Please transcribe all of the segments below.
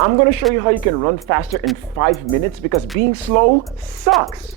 I'm gonna show you how you can run faster in 5 minutes because being slow sucks.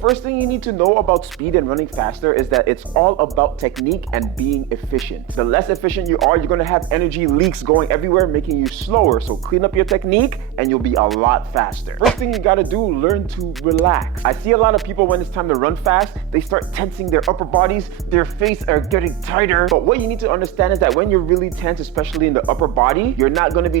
First thing you need to know about speed and running faster is that it's all about technique and being efficient. The less efficient you are, you're gonna have energy leaks going everywhere, making you slower. So clean up your technique and you'll be a lot faster. First thing you gotta do, learn to relax. I see a lot of people when it's time to run fast, they start tensing their upper bodies, their face are getting tighter. But what you need to understand is that when you're really tense, especially in the upper body, you're not gonna be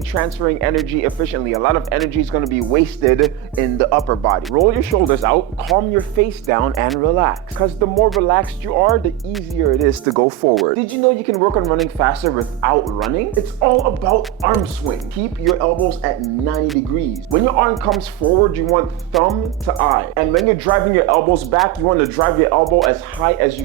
transferring energy efficiently. A lot of energy is gonna be wasted in the upper body. Roll your shoulders out, calm your face down and relax. Because the more relaxed you are, the easier it is to go forward. Did you know you can work on running faster without running? It's all about arm swing. Keep your elbows at 90 degrees. When your arm comes forward, you want thumb to eye. And when you're driving your elbows back, you want to drive your elbow as high as you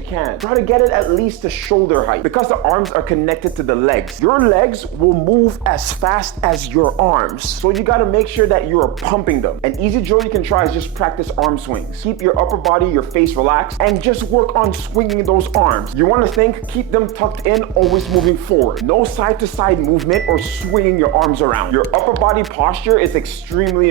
can. Try to get it at least to shoulder height because the arms are connected to the legs. Your legs will move as fast as your arms. So you got to make sure that you're pumping them. An easy drill you can try is just practice arm swings. Keep your upper body, your face relaxed, and just work on swinging those arms. You want to think, keep them tucked in, always moving forward. No side to side movement or swinging your arms around. Your upper body posture is extremely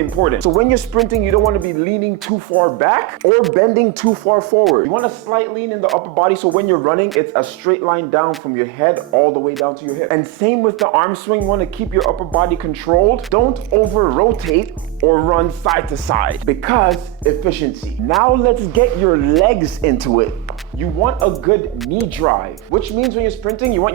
important. So when you're sprinting, you don't want to be leaning too far back or bending too far forward. You want a slight lean in the upper body so when you're running, it's a straight line down from your head all the way down to your hip. And same with the arm swing, you want to keep your upper body controlled. Don't over rotate or run side to side because efficiency. Now let's get your legs into it. You want a good knee drive, which means when you're sprinting, you want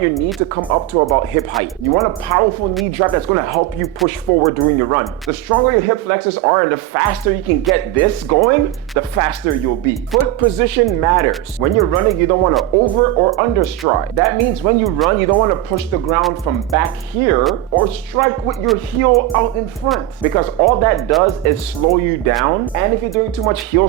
your knee to come up to about hip height. You want a powerful knee drive that's gonna help you push forward during your run. The stronger your hip flexors are and the faster you can get this going, the faster you'll be. Foot position matters. When you're running, you don't wanna over or under stride. That means when you run, you don't wanna push the ground from back here or strike with your heel out in front because all that does is slow you down. And if you're doing too much heel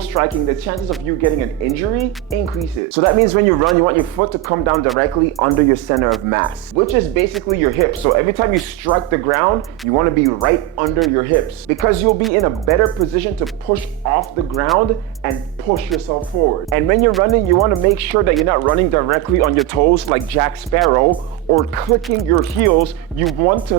striking, the chances of you getting an injury increases. So that means when you run, you want your foot to come down directly under your center of mass, which is basically your hips. So every time you strike the ground, you want to be right under your hips because you'll be in a better position to push off the ground and push yourself forward. And when you're running, you want to make sure that you're not running directly on your toes like Jack Sparrow or clicking your heels. You want to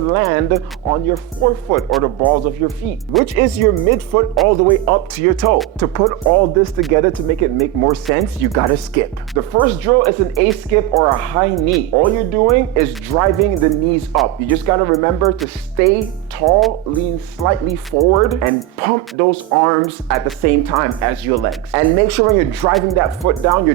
land on your forefoot or the balls of your feet, which is your midfoot all the way up to your toe. To put all this together to make it make more sense, you gotta skip. The first drill is an A skip or a high knee. All you're doing is driving the knees up. You just gotta remember to stay tall, lean slightly forward, and pump those arms at the same time as your legs. And make sure when you're driving that foot down, you're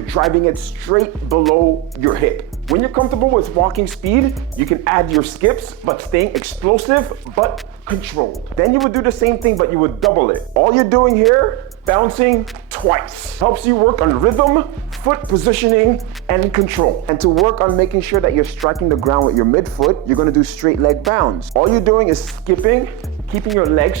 driving it straight below your hip. When you're comfortable with walking speed, you can add your skips, but staying explosive, but controlled. Then you would do the same thing, but you would double it. All you're doing here, bouncing twice. Helps you work on rhythm, foot positioning, and control. And to work on making sure that you're striking the ground with your midfoot, you're gonna do straight leg bounds. All you're doing is skipping, keeping your legs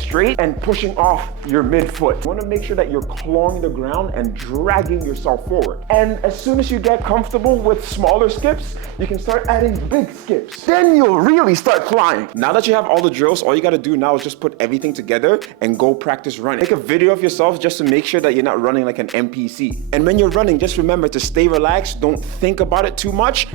straight and pushing off your midfoot. You want to make sure that you're clawing the ground and dragging yourself forward. And as soon as you get comfortable with smaller skips, you can start adding big skips. Then you'll really start flying. Now that you have all the drills, all you got to do now is just put everything together and go practice running. Take a video of yourself just to make sure that you're not running like an NPC. And when you're running, just remember to stay relaxed, don't think about it too much,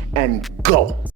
and go.